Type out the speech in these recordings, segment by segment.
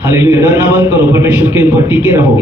Hallelujah. डरना बंद करो, परमेश्वर के ऊपर टिके रहो।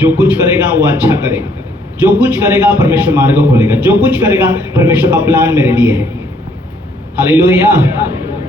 जो कुछ करेगा वो अच्छा करेगा, जो कुछ करेगा परमेश्वर मार्ग खोलेगा, जो कुछ करेगा परमेश्वर का प्लान मेरे लिए है। Hallelujah,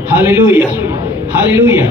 hallelujah, hallelujah.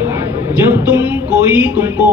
जब कोई तुमको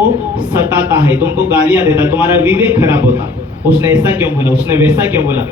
सताता है, तुमको गालियां देता है, तुम्हारा विवेक खराब होता, उसने ऐसा क्यों बोला, उसने वैसा क्यों बोला।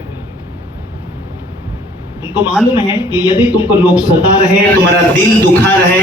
तुमको मालूम है कि यदि तुमको लोग सता रहे, तुम्हारा दिल दुखा रहे,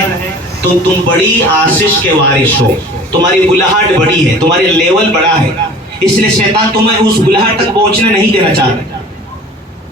तो तुम बड़ी आशीष के वारिस हो। तुम्हारी बुलाहट बड़ी है, तुम्हारी लेवल बड़ा है, इसलिए शैतान तुम्हें उस बुलाहट तक पहुंचने नहीं देना चाहता।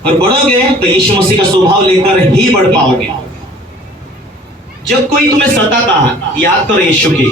और बढ़ोगे तो यीशु मसीह का स्वभाव लेकर ही बढ़ पाओगे। जब कोई तुम्हें सताता, याद करो यीशु की।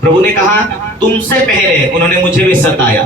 प्रभु ने कहा तुमसे पहले उन्होंने मुझे भी सताया।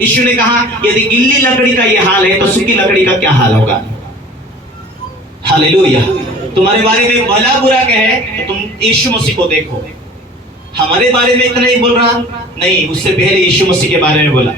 यीशु ने कहा यदि गिल्ली लकड़ी का यह हाल है तो सूखी लकड़ी का क्या हाल होगा। हालेलुया। तुम्हारे बारे में भला बुरा कहे तो तुम यीशु मसीह को देखो। हमारे बारे में इतना ही बोल रहा नहीं, उससे पहले यीशु मसीह के बारे में बोला।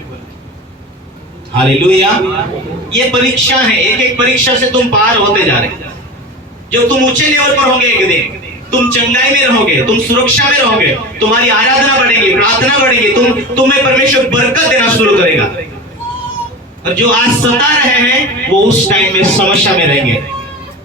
हालेलुया। ये परीक्षा है, एक एक परीक्षा से तुम पार होते जा रहे। जब तुम ऊंचे लेवल पर होगे, एक दिन तुम चंगाई में रहोगे, तुम सुरक्षा में रहोगे, तुम्हारी आराधना बढ़ेगी, प्रार्थना बढ़ेगी, तुम्हें परमेश्वर बरकत देना शुरू करेगा। और जो आज सता रहे हैं वो उस टाइम में समस्या में रहेंगे।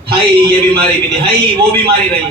हाय ये बीमारी मिली, हाय वो बीमारी रही,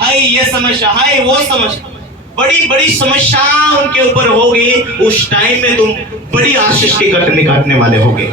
हाय ये समस्या, हाय वो समस्या, बड़ी बड़ी समस्या उनके ऊपर होगी। उस टाइम में तुम बड़ी आशीष की कटनी काटने वाले होगे।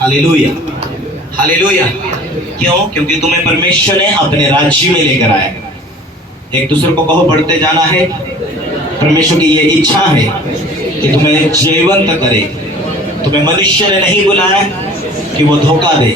Hallelujah, hallelujah. क्यों? क्योंकि तुम्हें परमेश्वर ने अपने राज्य में लेकर आया। एक दूसरे को कहो बढ़ते जाना है। परमेश्वर की ये इच्छा है कि तुम्हें जीवंत करे। तुम्हें मनुष्य ने नहीं बुलाया कि वो धोखा दे,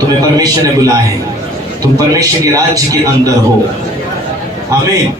तुम्हें परमेश्वर ने बुलाया है। तुम परमेश्वर के राज्य के अंदर हो। आमीन,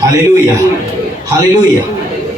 हालेलुया, हालेलुया।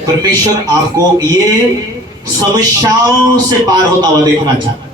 परमेश्वर आपको ये समस्याओं से पार होता हुआ देखना चाहता,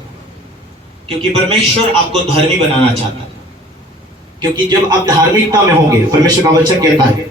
क्योंकि परमेश्वर आपको धर्मी बनाना चाहता है। क्योंकि जब आप धार्मिकता में होंगे, परमेश्वर का वचन कहता है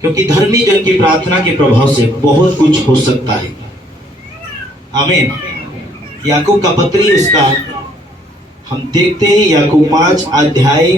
क्योंकि धर्मी जन की प्रार्थना के प्रभाव से बहुत कुछ हो सकता है। आमीन। याकूब का पत्री उसका हम देखते हैं, याकूब 5 अध्याय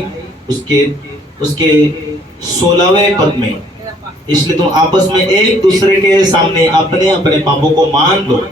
उसके 16वें पद में। इसलिए तुम आपस में एक दूसरे के सामने अपने अपने पापों को मान लो,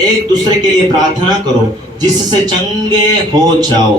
एक दूसरे के लिए प्रार्थना करो जिससे चंगे हो जाओ।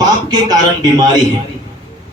पाप के कारण बीमारी है।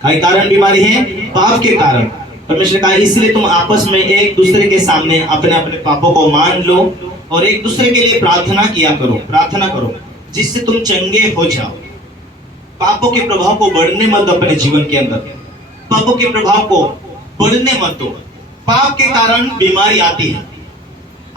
क्या कारण बीमारी है? पाप के कारण। परमेश्वर कहा इसलिए तुम आपस में एक दूसरे के सामने अपने अपने पापों को मान लो और एक दूसरे के लिए प्रार्थना किया करो, प्रार्थना करो जिससे तुम चंगे हो जाओ। पापों के प्रभाव को बढ़ने मत दो अपने जीवन के अंदर। पापों के प्रभाव को बढ़ने मत दो। पाप के कारण बीमारी आती है।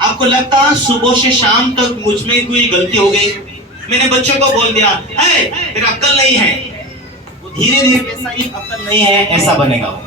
आपको लगता है सुबह से शाम तक मुझ में कोई गलती हो गई, मैंने बच्चों को बोल दिया है तेरा अक्ल नहीं है, वो धीरे धीरे वैसा ही अक्ल नहीं है ऐसा बनेगा।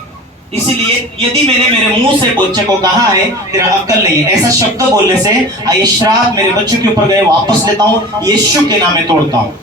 इसीलिए यदि मैंने मेरे मुंह से बच्चे को कहा है तेरा अक्ल नहीं है, ऐसा शब्द बोलने से ये श्राप मेरे बच्चों के ऊपर गए वापस लेता हूँ, यीशु के नाम में तोड़ता हूँ।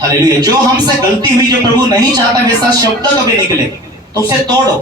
हालेलुया। जो हमसे गलती हुई, जो प्रभु नहीं चाहता वैसा शब्द कभी निकले तो उसे तोड़ो।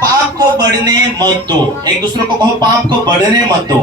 पाप को बढ़ने मत दो। एक दूसरे को कहो पाप को बढ़ने मत दो,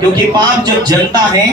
क्योंकि पाप जब जलता है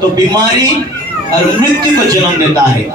तो बीमारी और मृत्यु को जन्म देता है।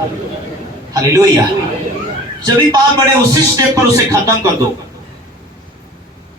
हालेलुया। जब भी पाप बढ़े उसी स्टेप पर उसे खत्म कर दो,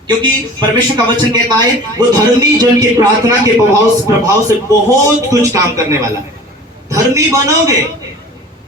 क्योंकि परमेश्वर का वचन कहता है वो धर्मी जन की प्रार्थना के प्रभाव से बहुत कुछ काम करने वाला है। धर्मी बनोगे,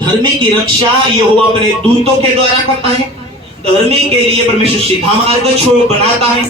धर्मी की रक्षा यहोवा अपने दूतों के द्वारा करता है। धर्मी के लिए परमेश्वर सीधा मार्ग छोड़ बनाता है।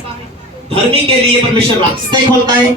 धर्मी के लिए परमेश्वर रास्ते खोलता है।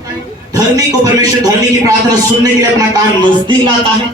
धर्मी को परमेश्वर धर्मी की प्रार्थना सुनने के लिए अपना कान नजदीक लाता है।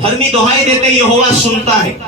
धर्मी दुहाई देते यहोवा सुनता है।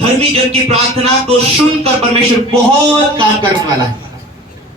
धर्मी जन की प्रार्थना को सुनकर परमेश्वर बहुत काम करने वाला है।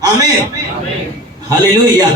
आमीन, हालेलुया,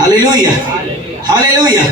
हालेलुया, हालेलुया।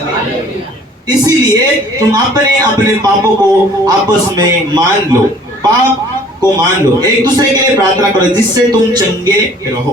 इसीलिए तुम अपने अपने पापों को आपस में मान लो, पाप को मान लो, एक दूसरे के लिए प्रार्थना करो जिससे तुम चंगे रहो।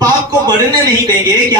पाप को बढ़ने नहीं देंगे कि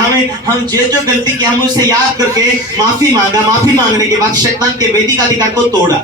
हम जो गलती की हम उसे याद करके माफी मांगा, माफी मांगने के बाद शैतान के वैदिक अधिकार को तोड़ा।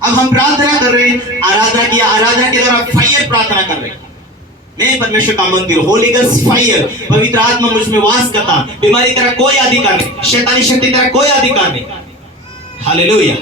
अब हम प्रार्थना कर रहे हैं, आराधना किया, आराधना के द्वारा फायर प्रार्थना कर रहे हैं। मैं परमेश्वर का मंदिर, होली गॉस्ट फायर, पवित्र आत्मा मुझ में वास करता, बीमारी तेरा कोई अधिकार नहीं, शैतानी शक्ति तेरा कोई अधिकार नहीं। हालेलुया।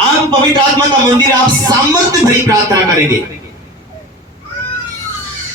आप पवित्र आत्मा का मंदिर, आप सामर्थ्य भरी प्रार्थना करेंगे,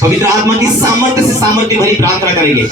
पवित्र आत्मा की सामर्थ्य से सामर्थ्य भरी प्रार्थना करेंगे,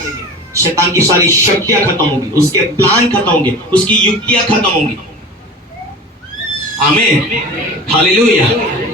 शैतान की सारी शक्तियां खत्म होंगी, उसके प्लान खत्म होंगे, उसकी युक्तियां खत्म होंगी। आमीन। हालेलुया।